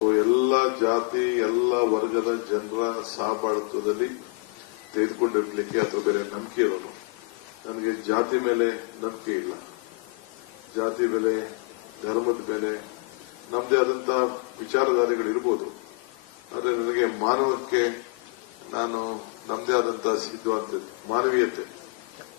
ಎಲ್ಲ ಜಾತಿ ಎಲ್ಲ ವರ್ಗದ ಜನರ ಸಹಬಾಳ್ವದಲ್ಲಿ ತೆಗೆದುಕೊಂಡಿರ್ಲಿಕ್ಕೆ ಅದ್ರ ಮೇಲೆ ನಂಬಿಕೆ ಇರೋನು. ನನಗೆ ಜಾತಿ ಮೇಲೆ ನಂಬಿಕೆ ಇಲ್ಲ. ಜಾತಿ ಮೇಲೆ, ಧರ್ಮದ ಮೇಲೆ ನಮ್ಮದೇ ಆದಂತ ವಿಚಾರಧಾರೆಗಳಿರ್ಬೋದು. ಆದರೆ ನನಗೆ ಮಾನವಕ್ಕೆ ನಾನು ನಮ್ಮದೇ ಆದಂತಹ ಸಿದ್ಧಾಂತ, ಮಾನವೀಯತೆ,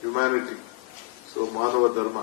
ಹ್ಯುಮ್ಯಾನಿಟಿ, ಸೊ ಮಾನವ ಧರ್ಮ,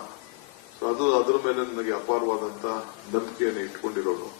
ಸೊ ಅದು ಅದರ ಮೇಲೆ ನನಗೆ ಅಪಾರವಾದಂತಹ ನಂಬಿಕೆಯನ್ನು ಇಟ್ಕೊಂಡಿರೋನು.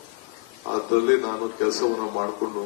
ಅದರಲ್ಲಿ ನಾನು ಕೆಲಸವನ್ನು ಮಾಡಿಕೊಂಡು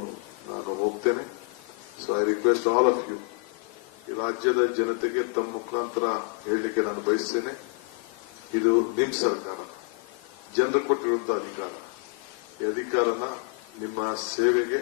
ನಾನು ಹೋಗ್ತೇನೆ. So I request all of you, ಈ ರಾಜ್ಯದ ಜನತೆಗೆ ತಮ್ಮ ಮುಖಾಂತರ ಹೇಳಲಿಕ್ಕೆ ನಾನು ಬಯಸ್ತೇನೆ, ಇದು ನಿಮ್ಮ ಸರ್ಕಾರ, ಜನರು ಕೊಟ್ಟಿರುವಂತಹ ಅಧಿಕಾರ. ಈ ಅಧಿಕಾರನ ನಿಮ್ಮ ಸೇವೆಗೆ,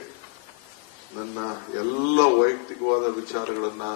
ನನ್ನ ಎಲ್ಲ ವೈಯಕ್ತಿಕವಾದ ವಿಚಾರಗಳನ್ನ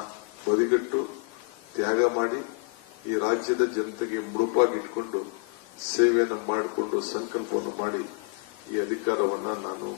ಬದಿಗಟ್ಟು ತ್ಯಾಗ ಮಾಡಿ ಈ ರಾಜ್ಯದ ಜನತೆಗೆ ಮುಡುಪಾಗಿ ಇಟ್ಕೊಂಡು ಸೇವೆಯನ್ನು ಮಾಡಿಕೊಂಡು ಸಂಕಲ್ಪವನ್ನು ಮಾಡಿ ಈ ಅಧಿಕಾರವನ್ನ ನಾನು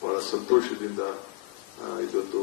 ಬಹಳ ಸಂತೋಷದಿಂದ ಇದೊಂದು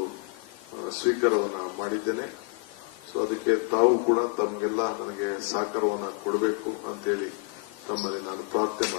ಸ್ವೀಕಾರವನ್ನ ಮಾಡಿದ್ದೇನೆ. ಸೊ ಅದಕ್ಕೆ ತಾವು ಕೂಡ ತಮಗೆಲ್ಲ ನನಗೆ ಸಹಕಾರವನ್ನ ಕೊಡಬೇಕು ಅಂತೇಳಿ ತಮ್ಮಲ್ಲಿ ನಾನು ಪ್ರಾರ್ಥನೆ